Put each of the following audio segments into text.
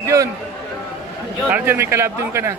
Yun. Arjun, may kalab din ka na.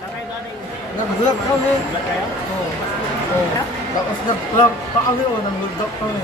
Nag-vlog kami. Oo. Tapos nag-vlog pa kami o nag-vlog kami.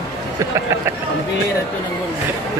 Ang bihira ito ng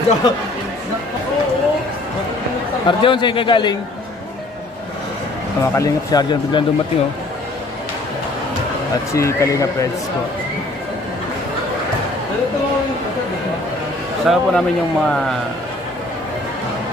vlog. Arjun, saan ka galing? Makalingap si Arjun, biglang dumating oh. At si Kalingap Reds ko. Sama po namin yung mga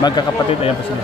magkakapatid. Ayan po sila.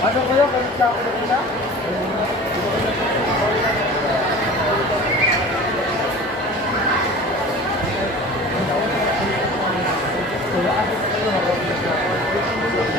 Ano kayo? Kanita ako na kita?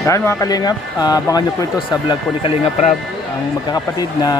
Dahil mga Kalingap, abangan nyo po ito sa vlog po ni Kalingap Rab, ang magkakapatid na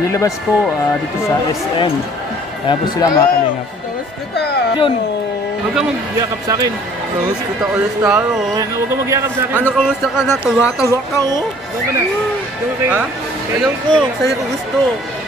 inilabas po dito sa SM. Ayan po sila mga Kalingap. Tapos kita! Yun! Huwag kang magyakap sa akin. Tapos kita ulit tayo. Huwag kang magyakap sa akin. Ano kamusta ka na? Tuwa-tuwa ka oh! Huwag ka na. Ha? Alam ko, sa'yo ko gusto.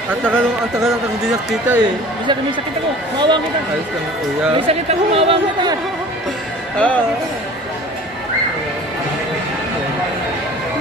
Ang tagal lang hindi nakita eh. May sakit ako. Mawawang kita. Ayos lang kuya. May sakit ako. Mawawang kita.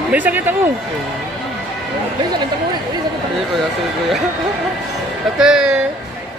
May sakit ako. May sakit ako. Sige kuya, sige kuya. Ate,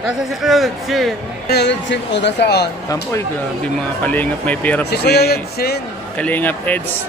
nasa si Kuya Redsin. Kuya Redsin o nasaan? Tampoy, grabe mga Kalingap. May pera po Si si Kuya Redsin. Kalingap Eds.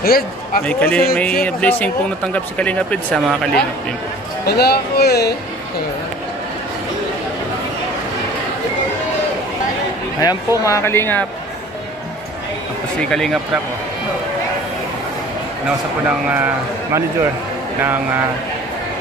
Red, ako May blessing pong natanggap si Kalingap Eds sa mga Kalingap din po. Wala ako eh. Ayan po mga Kalingap. Ako si Kalingap Rap oh. Nausap po ng manager ng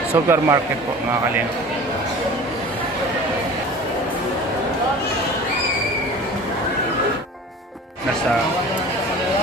supermarket po mga Kalingap.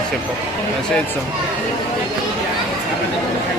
Kasi po nasa Edso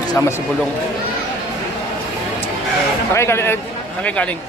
sama si Bulong. Nakikaling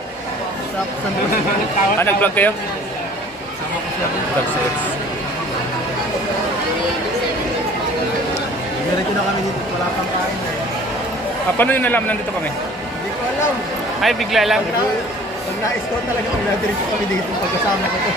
nag-vlog kayo? Vlog sa Edso. Diretso na kami dito, wala pang kain eh. Paano yun alam nandito kami? Hindi ko alam. Ay bigla lang. Pag na-scout talaga kami, nadiretso kami dito pagkasama ko to.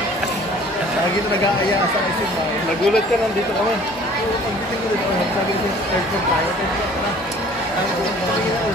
Lagi na nag-aaya sa isim na. Nagulat ka nandito kami. Pagdating ko dito, sabi ko sa third floor tayo.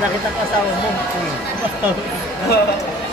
Nakita ka asawa mo.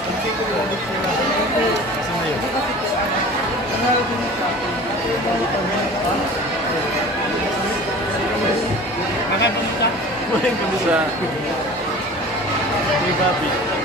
Pagdating ko dito, kasi na yun.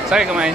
Sa Saan kumain?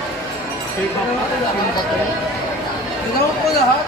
Ginawa ko lahat.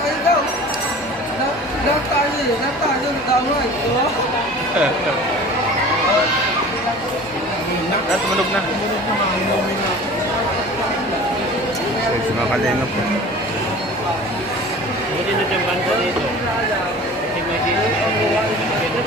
Kayo daw. Lahat tayo. Nagdamay. Tumunog na. Sa mga Kalingap po.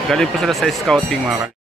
Galing po sila sa scouting mga Kalingap.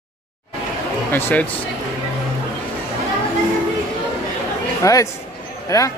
Ang sheds. Alright. Hala?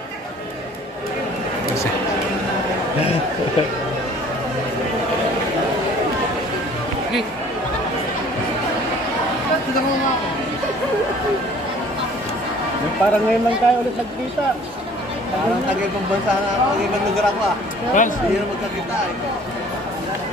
Kasi. Okay. Tignan mo nga ako. Parang ngayon lang tayo ulit nagkita. Parang tagal pang bansa na ako. Tagal pang lugar ako ah. Hindi na magkakita eh.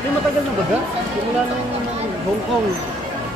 Hindi matagal na baga? Simula ng Hong Kong.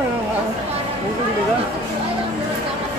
Hong Kong baga?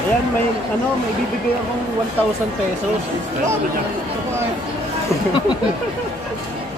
Ayan, may bibigay akong 1,000 pesos.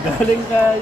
Galing kay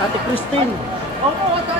Ate Christine. Oo, Ate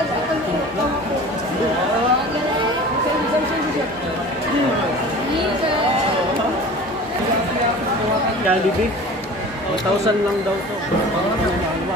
Jollibee. 1,000 lang daw to.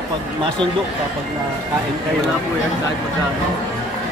Pag masundo kapag nakain kayo. Wala po yan kahit magkano.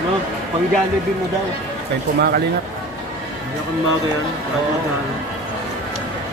No, pang Jollibee mo daw. Kain po mga Kalingap. Hindi ako maga yan. Kahit magkano.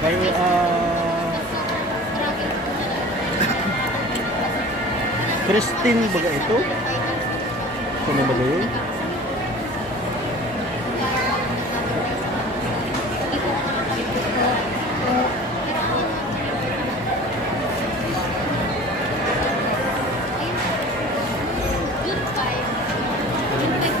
Kayo, Christine baga ito? Ano baga yun?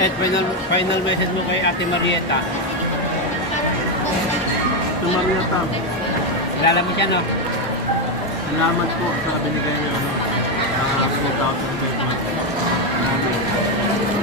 Ed, final message mo kay Ate Marieta. Ate Marieta. Kilala mo siya, no? Salamat po sa binigay niyo, ano, 4,000 pesos.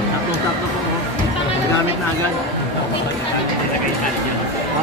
Sakto-sakto po, gamit na agad.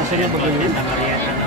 Sige, magaling. Ate Marieta, no?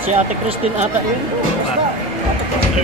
Si Ate Christine ata yun.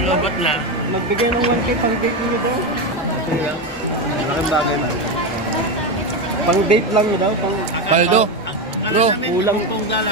Lobat na. Magbigay ng 1K pang date niyo daw. Sige lang. Malaking bagay na. Pang date lang niyo daw. Paldo. Bro, kulang.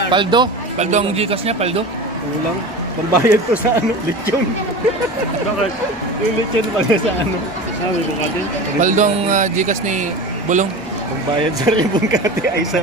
Paldo. Paldo ang Gcash niya, Paldo. Kulang. Pambayad to sa ano, lechon. Bakit? Yung lechon ba sa ano? Sabi ko ka din. Paldo ang Gcash ni Bulong. Pambayad sa ribbon kati ay sa...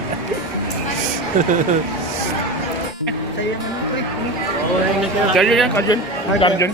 Karyon yan, Karyon. Karyon.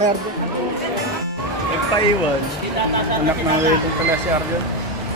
Nagpaiwan. Anak ng itong pala si Arjon.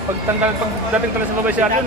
Pagtanggal, dating pala sa babae si Arjon.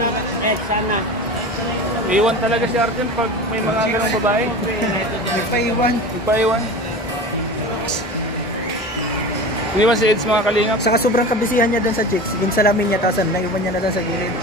Sana. Iwan talaga si Arjon pag may mga ganong babae. Nagpaiwan. Nagpaiwan. Iniwan si Eds mga kalingap. Saka sobrang kabisihan niya doon sa chicks. Yung salamin niya, tasan, naiwan niya na doon sa gilid.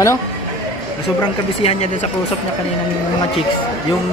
Ano? Sobrang kabisihan niya doon sa close-up niya kanina ng mga chicks. Yung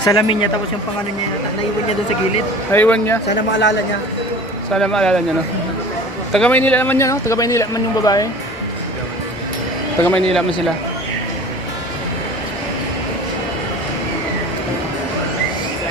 salamin niya, tapos yung pangano niya, naiwan niya doon sa gilid. Naiwan niya. Sana maalala niya. Sana maalala niya, no? Taga Maynila naman niya, no? Taga Maynila naman yung babae. Taga Maynila naman sila.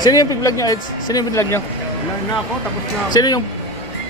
Sino yung vlog niyo, Eds? Sino yung vlog niyo? Wala na ako, tapos na ako. Sino yung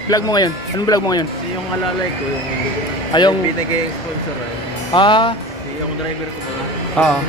vlog mo ngayon? Anong vlog mo ngayon? Yung alalay ko, yung binigay sponsor. Ah, Yung driver ko pala. ah.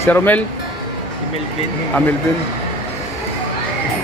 Si Romel? Si Melvin. Melvin.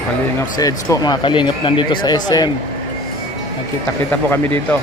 Kalingap si Eds po, mga kalingap nandito sa SM. Nagkita-kita po kami dito.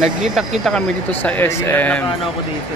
Nagkita-kita kami dito sa SM. Nakano ako dito.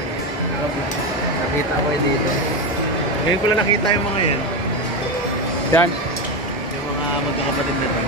Nakita ko dito. Ngayon ko lang nakita yung mga yan. Yan. Yung mga magkakapatid na ito.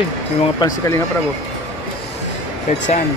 Uy, may mga fans si Kalingap Rabo. Kahit saan.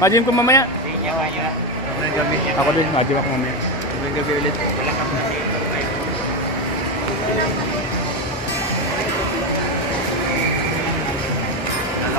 Majim ko mamaya. Mamayang gabi. Ako din, majim ako mamaya. Mamayang gabi ulit. Kala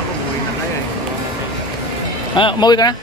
ko, buhay na kayo eh. Ah, umuwi ka na?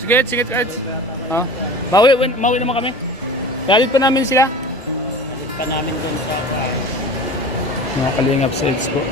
Sige, sige, Eds. Ah, mauwi naman kami. Dalit pa namin sila. Dalit pa namin doon sa Mga kalingap sa Eds po.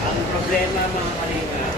ang problema mga kalinga,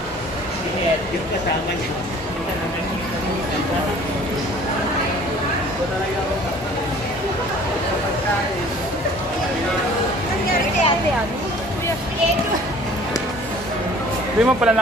si Ed, yung kasama niya. Hindi mo pala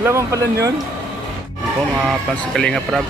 wala man pala yun. Ito mga fans si Kalingap Rab.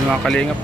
Mga kalingap.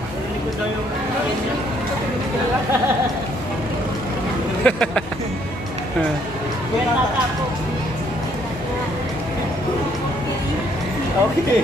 Okay.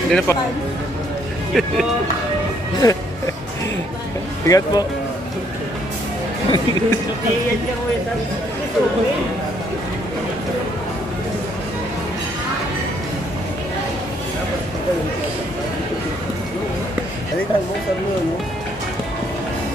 Hindi na po. Tigat po.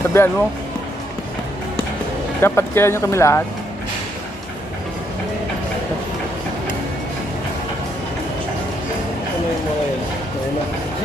Sabihan mo. Dapat kaya nyo kami lahat.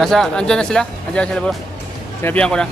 Andyan na sila? Andyan na sila bro. Sinabihan ko na.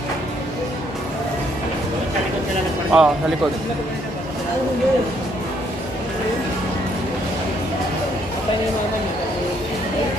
Oo, sa likod.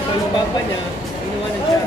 Yung papa niya, inuwanan siya.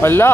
Wala.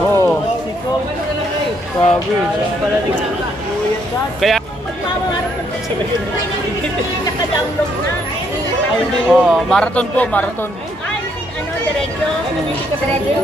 Oo. Sabi. Kaya oh, marathon po, marathon. Diretso? Diretso?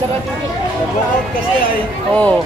Nag-walkout kasi ay. Oo.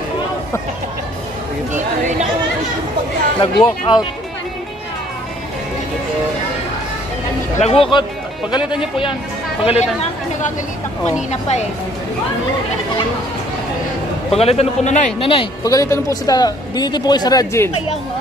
Nag-walk out. Nag-walk out. Pagalitan niyo po yan. Pagalitan. Nagagalitan ko Oo. kanina pa eh. Pagalitan po nanay. Nanay, pagalitan po sa bibitin po kayo sa Radjin. Kaya mo,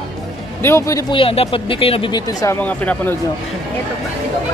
Di mo pwede po yan. Dapat di kayo nabibitin sa mga pinapanood nyo. ito pa. Ito pa.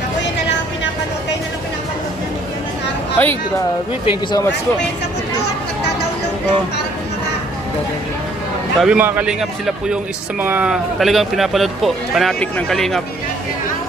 Ako yun na lang ang pinapanood. Kayo na lang pinapanood na nito na araw-araw. Ay, grabe. Thank you so much po. Kaya sa mundo, nagda-download Oh. na para kung mga... Sabi mga Kalingap, sila po yung isa sa mga talagang pinapanood po. Fanatic ng Kalingap. Ang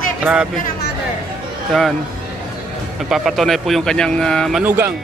episode Grabe. na mother. Yan. Nagpapatunay po yung kanyang manugang.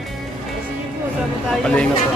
Kalingap po.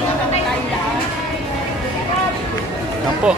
Yan po.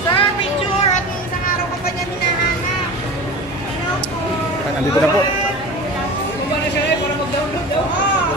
Sir, picture at nung isang araw ka pa niya minahanap. Ano po? Nandito na po. Oh,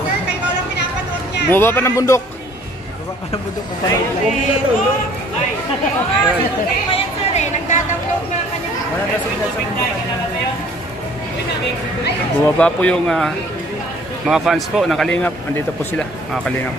sir, kayo lang pinapanood niya. Bumaba pa ng bundok. Kayo pa yan, sir eh. Nagda-download na kanya. Bumaba po yung mga fans po ng Kalingap. Nandito po sila, mga Kalingap.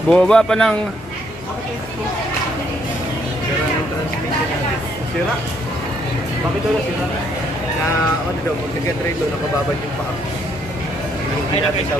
Bumaba pa ng Sira? Bakit daw na sira? Na ano daw, pag nag-trade daw, nakababad yung paa. Hindi natin sa...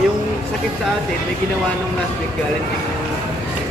Yung sakit sa atin, may ginawa nung last week galing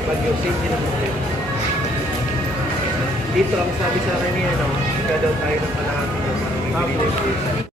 Bagyo City ng hotel. Dito, ang sabi sa akin niya, ika daw tayo ng kalahati daw, parang may binigay.